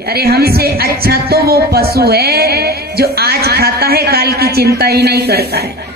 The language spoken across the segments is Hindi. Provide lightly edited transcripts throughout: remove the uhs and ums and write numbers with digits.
अरे हमसे अच्छा तो वो पशु है जो आज खाता है काल की चिंता ही नहीं करता है।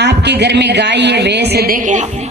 आपके घर में गाय है, भैंस है, देखे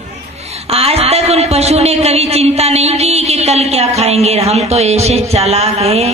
आज तक उन पशु ने कभी चिंता नहीं की कि कल क्या खाएंगे। हम तो ऐसे चालाक है,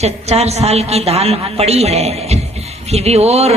4 साल की धान पड़ी है फिर भी और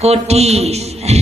कोठी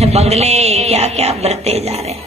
बंगले क्या क्या बढ़ते जा रहे हैं।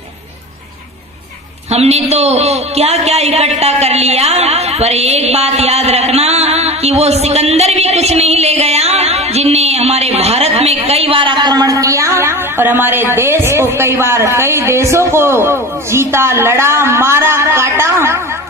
हमने तो क्या क्या इकट्ठा कर लिया, पर एक बात याद रखना कि वो सिकंदर भी कुछ नहीं ले गया जिनने हमारे भारत में कई बार आक्रमण किया और हमारे देश को कई देशों को जीता, लड़ा, मारा, काटा,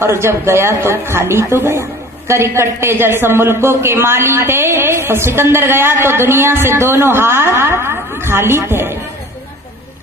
और जब गया तो खाली तो गया। कर इकट्ठे जब सब मुल्कों के माली थे और सिकंदर गया तो दुनिया से दोनों हाथ खाली थे।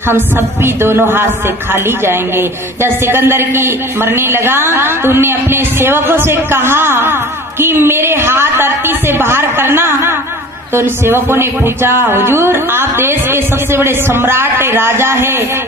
हम सब भी दोनों हाथ से खाली जाएंगे। जब सिकंदर की मरने लगा तो उन्होंने अपने सेवकों से कहा कि मेरे हाथ अर्थी से बाहर करना। तो उन सेवकों ने पूछा, हुजूर आप देश के सबसे बड़े सम्राट है, राजा है,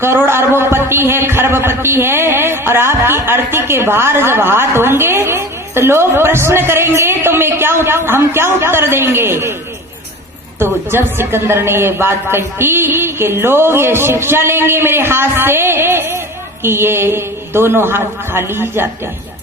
करोड़ अरबोपति है, खरबपति है, और आपकी अर्थी के बाहर जब हाथ होंगे तो लोग प्रश्न करेंगे तो हम क्या उत्तर देंगे। तो जब सिकंदर ने ये बात कही कि लोग ये शिक्षा लेंगे मेरे हाथ से कि ये दोनों हाथ खाली ही जाते हैं,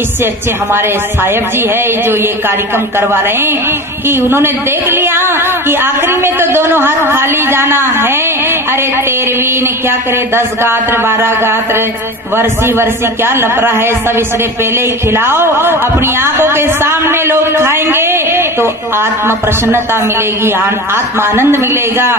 इससे अच्छे हमारे साहेब जी है जो ये कार्यक्रम करवा रहे हैं कि उन्होंने देख लिया कि आखिरी में तो दोनों हाथ खाली जाना है। अरे 13वीं ने क्या करे, 10 गात्र 12 गात्र वर्षी क्या लपरा है, सब इसने पहले ही खिलाओ, अपनी आंखों के सामने लोग खाएंगे तो आत्म प्रसन्नता मिलेगी, आत्म आनंद मिलेगा।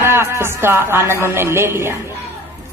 इसका आनंद उन्होंने ले लिया।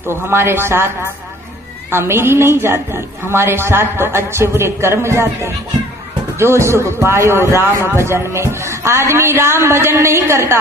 तो हमारे साथ अमीरी नहीं जाती, हमारे साथ तो अच्छे बुरे कर्म जाते हैं। जो सुख पायो राम भजन में, आदमी राम भजन नहीं करता,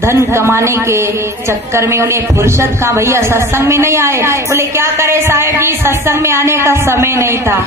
धन कमाने के चक्कर में उन्हें फुर्सत का, भैया सत्संग में नहीं आए, बोले क्या करे साहेब जी, सत्संग में आने का समय नहीं था।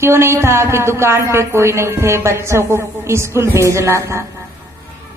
क्यों नहीं था कि दुकान पे कोई नहीं थे, बच्चों को स्कूल भेजना था।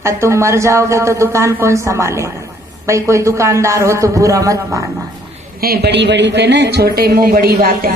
और तुम मर जाओगे तो दुकान कौन संभालेगा। भाई कोई दुकानदार हो तो बुरा मत मानना है, बड़ी बड़ी पे ना छोटे मुंह बड़ी बातें,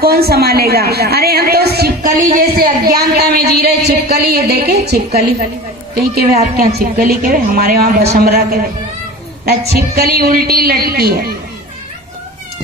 कौन संभालेगा। अरे हम तो छिपकली जैसे अज्ञानता में जी रहे। छिपकली ये देखे, छिपकली कहीं के वे आपके यहाँ छिपकली के वे, हमारे वहाँ बशमरा के वे। छिपकली उल्टी लटकी है,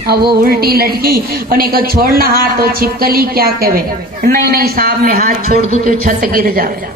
और वो उल्टी लटकी उन्हें को छोड़ना हाथ, तो छिपकली क्या कहे, नहीं साहब मैं हाथ छोड़ दूं तो छत गिर जाए।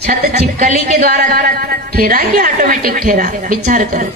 छत छिपकली के द्वारा ठहरा कि ऑटोमेटिक ठहरा, विचार करो।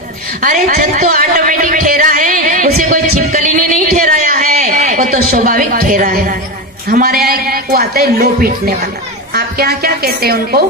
अरे छत तो ऑटोमेटिक ठहरा है, उसे कोई छिपकली ने नहीं ठहराया है, वो तो स्वाभाविक ठहरा है। हमारे यहाँ वो आता है लो पीटने वाला, आपके यहाँ क्या कहते हैं उनको,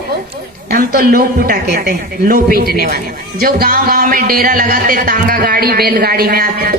हम तो लो पुटा कहते हैं, लो पीटने वाला, जो गांव में डेरा लगाते, तांगा गाड़ी बैलगाड़ी में आते,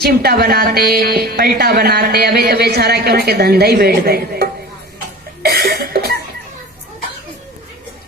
चिमटा बनाते, पलटा बनाते। अबे तो बेचारा के उनके धंधा ही बैठ गए।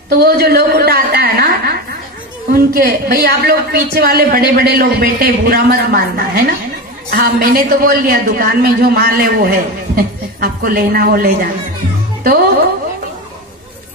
तो वो जो लोग उठाता है ना उनके, भाई आप लोग पीछे वाले बड़े बड़े लोग बैठे, बुरा मत मानना है ना। हाँ मैंने तो बोल दिया, दुकान में जो माल है वो है, आपको लेना वो ले जाना। तो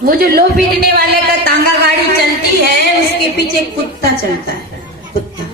वो जो लो पीटने वाले का तांगा गाड़ी चलती है, उसके पीछे कुत्ता चलता है। कुत्ता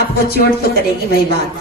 आपको चोट तो करेगी भाई बात,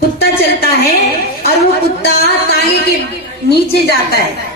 कुत्ता चलता है और वो कुत्ता तांगे के नीचे जाता है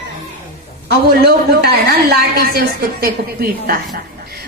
और वो लोग उठा है ना लाठी से उस कुत्ते को पीटता है।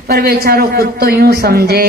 पर बेचारो कुत्तो यूं समझे,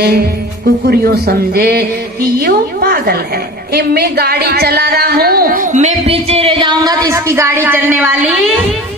कुकुर यूं समझे कि यूं पागल है, ये मैं गाड़ी चला रहा हूँ, मैं पीछे रह जाऊंगा तो इसकी गाड़ी चलने वाली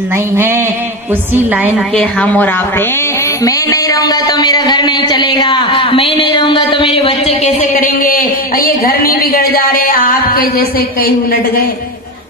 नहीं है। उसी लाइन के हम और आप हैं। मैं नहीं रहूंगा तो मेरा घर नहीं चलेगा, मैं नहीं रहूंगा तो मेरे बच्चे कैसे करेंगे, ये घर नहीं बिगड़ जा रहे। आपके जैसे कई उलट गए,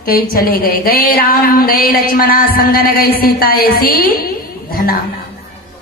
कई चले गए, गए राम गए लक्ष्मणा संग न गई सीता ऐसी धना।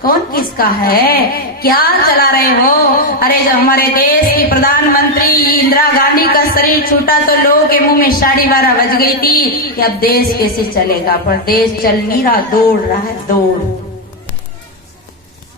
कौन किसका है, क्या चला रहे हो। अरे जब हमारे देश की प्रधानमंत्री इंदिरा गांधी का शरीर छूटा तो लोगों के मुंह में 12:30 बज गई थी कि अब देश कैसे चलेगा, पर देश चल नहीं रहा, दौड़ रहा है, दौड़।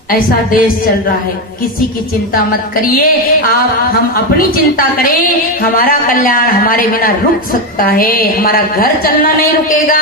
ऐसा देश चल रहा है, किसी की चिंता मत करिए आप, हम अपनी चिंता करें। हमारा कल्याण हमारे बिना रुक सकता है, हमारा घर चलना नहीं रुकेगा,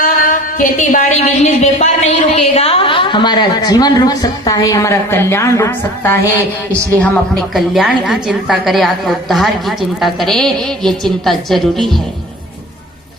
खेती बाड़ी बिजनेस व्यापार नहीं रुकेगा, हमारा जीवन रुक सकता है, हमारा कल्याण रुक सकता है। इसलिए हम अपने कल्याण की चिंता करें, आत्मोद्धार की चिंता करें, ये चिंता जरूरी है।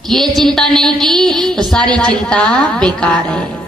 ये चिंता नहीं की तो सारी चिंता बेकार है।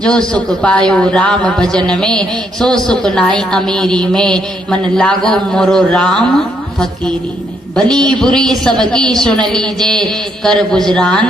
जो सुख पायो राम भजन में, सो सुख नाई अमीरी में, मन लागो मोरो राम फकीरी में। भली बुरी सबकी सुन लीजे, कर गुजरान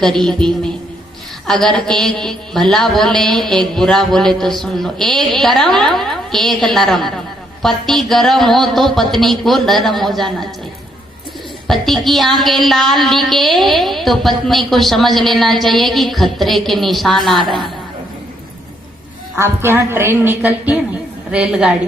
गरीबी में। अगर एक भला बोले एक बुरा बोले तो सुन लो, एक गरम एक नरम। पति गरम हो तो पत्नी को नरम हो जाना चाहिए। पति की आंखें लाल दिखे तो पत्नी को समझ लेना चाहिए कि खतरे के निशान आ रहे हैं। आपके यहाँ ट्रेन निकलती है ना, रेलगाड़ी,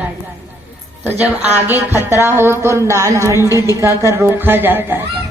तो जब आगे खतरा हो तो लाल झंडी दिखाकर रोका जाता है,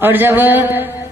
और जब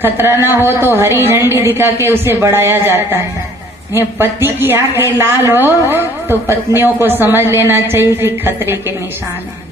खतरा ना हो तो हरी झंडी दिखा के उसे बढ़ाया जाता है। पति की आंखें लाल हो तो पत्नियों को समझ लेना चाहिए कि खतरे के निशान है,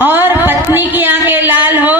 और पत्नी की आंखें लाल हो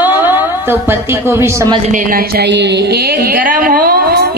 तो पति को भी समझ लेना चाहिए, एक गरम हो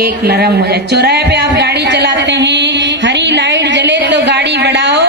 एक नरम हो जाए। चौराहे पे आप गाड़ी चलाते हैं, हरी लाइट जले तो गाड़ी बढ़ाओ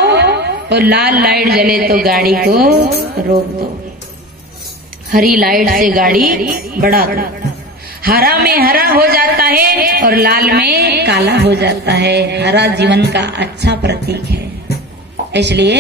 और लाल लाइट जले तो गाड़ी को रोक दो। हरी लाइट से गाड़ी बढ़ा दो। हरा में हरा हो जाता है और लाल में काला हो जाता है। हरा जीवन का अच्छा प्रतीक है। इसलिए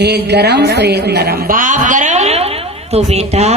एक गरम तो एक नरम। बाप गरम तो बेटा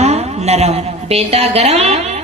नरम, बेटा गरम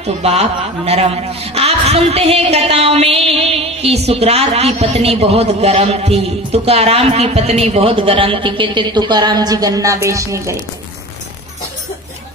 तो बाप नरम। आप सुनते हैं कथाओं में कि सुकरात की पत्नी बहुत गरम थी, तुकाराम की पत्नी बहुत गरम थी। कहते तुकाराम जी गन्ना बेचने गए,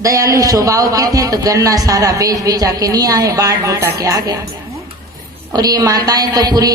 दयालु स्वभाव के थे, तो गन्ना सारा बेच बेचा के नहीं आए, बांट बटा के आ गए। और ये माताएं तो पूरी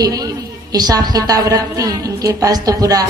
हिसाब किताब रखती, इनके पास तो पूरा,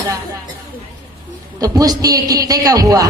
तो पूछती है कितने का हुआ,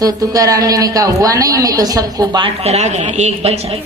तो तुकाराम जी ने कहा हुआ नहीं, मैं तो सबको बांट कर आ गया, एक बचा।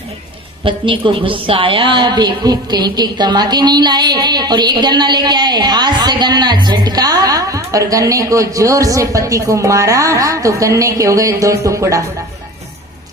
पत्नी को गुस्सा आया, बेवकूफ कहीं के कमा के नहीं लाए, और एक गन्ना लेके आए, हाथ से गन्ना झटका और गन्ने को जोर से पति को मारा, तो गन्ने के हो गए 2 टुकड़ा,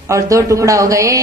और 2 टुकड़ा हो गए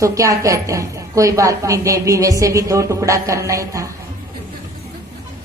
तो क्या कहते हैं, कोई बात नहीं देवी, वैसे भी 2 टुकड़ा करना ही था,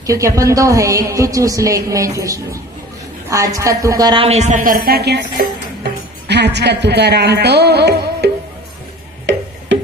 क्योंकि अपन 2 है, एक तू चूस ले एक मैं चूस लूं। आज का तुकाराम ऐसा करता क्या? आज का तुकाराम तो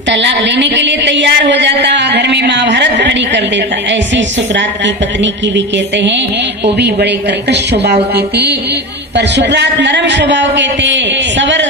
तलाक देने के लिए तैयार हो जाता, घर में महाभारत खड़ी कर देता। ऐसी सुकरात की पत्नी की भी कहते हैं, वो भी बड़े कर्कश स्वभाव की थी, पर सुकरात नरम स्वभाव के थे, सबर,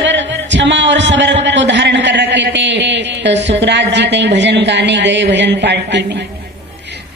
क्षमा और सबर को धारण कर रखे थे। तो सुकरात जी कहीं भजन गाने गए, भजन पार्टी में,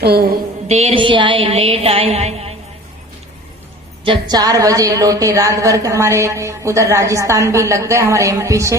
तो देर से आए, लेट आए। जब 4 बजे लौटे, रात भर के हमारे उधर राजस्थान भी लग गए हमारे एमपी से,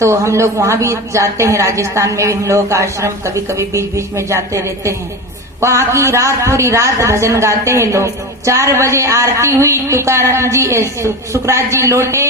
तो हम लोग वहाँ भी जाते हैं, राजस्थान में भी हम लोगों का आश्रम कभी कभी बीच बीच में जाते रहते हैं। वहाँ की रात, पूरी रात भजन गाते हैं लोग। 4 बजे आरती हुई, तुकाराम जी सुकरात जी लौटे,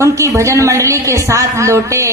उनकी भजन मंडली के साथ लौटे,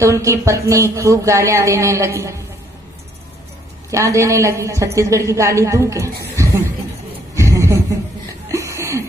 तो उनकी पत्नी खूब गालियां देने लगी। क्या देने लगी? छत्तीसगढ़ की गाली दूं क्या?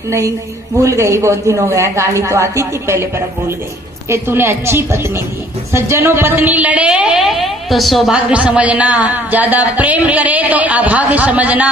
नहीं, भूल गई, बहुत दिन हो गया, गाली तो आती थी पहले पर अब भूल गई। ये तूने अच्छी पत्नी दी। सज्जनों, पत्नी लड़े तो सौभाग्य समझना, ज्यादा प्रेम करे तो अभाग्य समझना।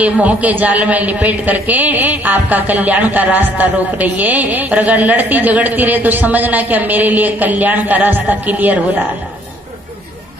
ये मोह के जाल में लिपेट करके आपका कल्याण का रास्ता रोक रही है, और अगर लड़ती झगड़ती रहे तो समझना क्या मेरे लिए कल्याण का रास्ता क्लियर हो रहा है।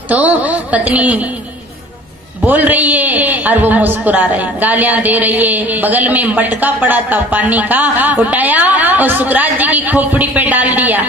तो पत्नी बोल रही है और वो मुस्कुरा रही, गालियां दे रही है। बगल में मटका पड़ा था पानी का, उठाया और सुकरात जी की खोपड़ी पे डाल दिया।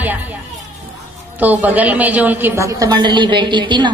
तो बगल में जो उनकी भक्त मंडली बैठी थी ना,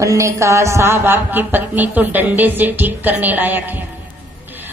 उनने कहा साहब आपकी पत्नी तो डंडे से ठीक करने लायक है।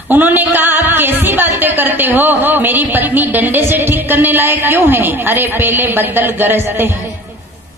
उन्होंने कहा आप कैसी बातें करते हो, मेरी पत्नी डंडे से ठीक करने लायक क्यों है? अरे पहले बदल गरजते हैं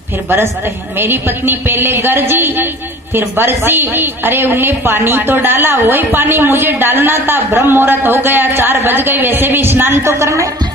फिर बरसते हैं, मेरी पत्नी पहले गरजी फिर बरसी। अरे उन्हें पानी तो डाला, वही पानी मुझे डालना था, ब्रह्म मुहूर्त हो गया, 4 बज गए, वैसे भी स्नान तो करना है,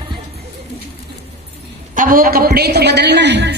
अब वो कपड़े तो बदलना है।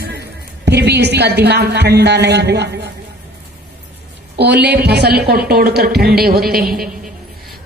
फिर भी उसका दिमाग ठंडा नहीं हुआ। ओले फसल को तोड़कर ठंडे होते हैं,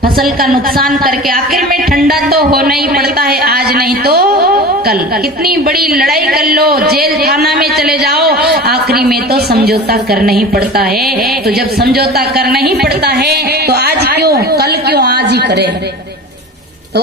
फसल का नुकसान करके आखिर में ठंडा तो होना ही पड़ता है, आज नहीं तो कल। कितनी बड़ी लड़ाई कर लो, जेल थाना में चले जाओ, आखिरी में तो समझौता करना ही पड़ता है। तो जब समझौता करना ही पड़ता है तो आज क्यों, कल क्यों, आज ही करे। तो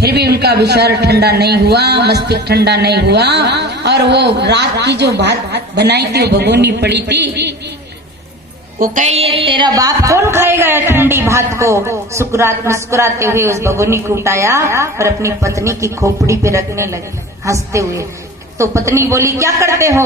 फिर भी उनका विचार ठंडा नहीं हुआ, मस्तिष्क ठंडा नहीं हुआ, और वो रात की जो भात बनाई थी वो भगोनी पड़ी थी, वो कहे ये तेरा बाप कौन खाएगा ये ठंडी भात को। सुकरात मुस्कुराते हुए उस भगोनी को उठाया और अपनी पत्नी की खोपड़ी पे रखने लगे हंसते हुए। तो पत्नी बोली क्या करते हो?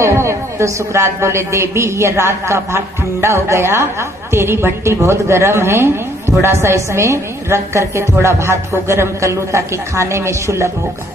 तो सुकरात बोले देवी ये रात का भात ठंडा हो गया, तेरी भट्टी बहुत गर्म है, थोड़ा सा इसमें रख करके थोड़ा भात को गर्म कर लूं ताकि खाने में सुलभ होगा।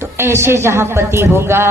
तो ऐसे जहाँ पति होगा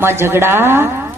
वहाँ झगड़ा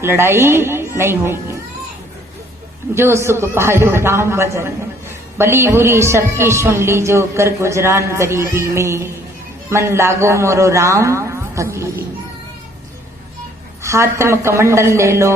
लड़ाई नहीं होगी। जो सुख पायो राम भजन, भली बुरी सबकी सुन लीजो, कर गुजरान गरीबी में, मन लागो मोरो राम फकीरी। हाथ में कमंडल ले लो,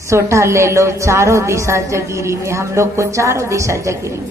सोटा ले लो, चारों दिशा जगीरी में। हम लोग को चारों दिशा जगीरी में,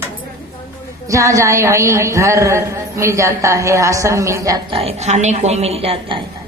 जहाँ जाए वहीं घर मिल जाता है, आसन मिल जाता है, खाने को मिल जाता है,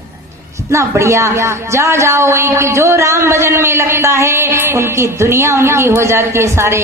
इतना बढ़िया। जहाँ जाओ वहीं के जो राम भजन में लगता है उनकी दुनिया उनकी हो जाती है सारे।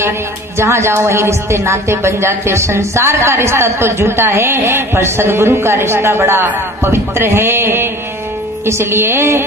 जहाँ जाओ वहीं रिश्ते नाते बन जाते। संसार का रिश्ता तो झूठा है पर सदगुरु का रिश्ता बड़ा पवित्र है। इसलिए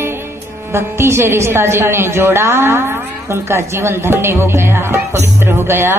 भक्ति से रिश्ता जिन्होंने जोड़ा उनका जीवन धन्य हो गया, पवित्र हो गया।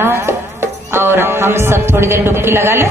और हम सब थोड़ी देर डुबकी लगा ले।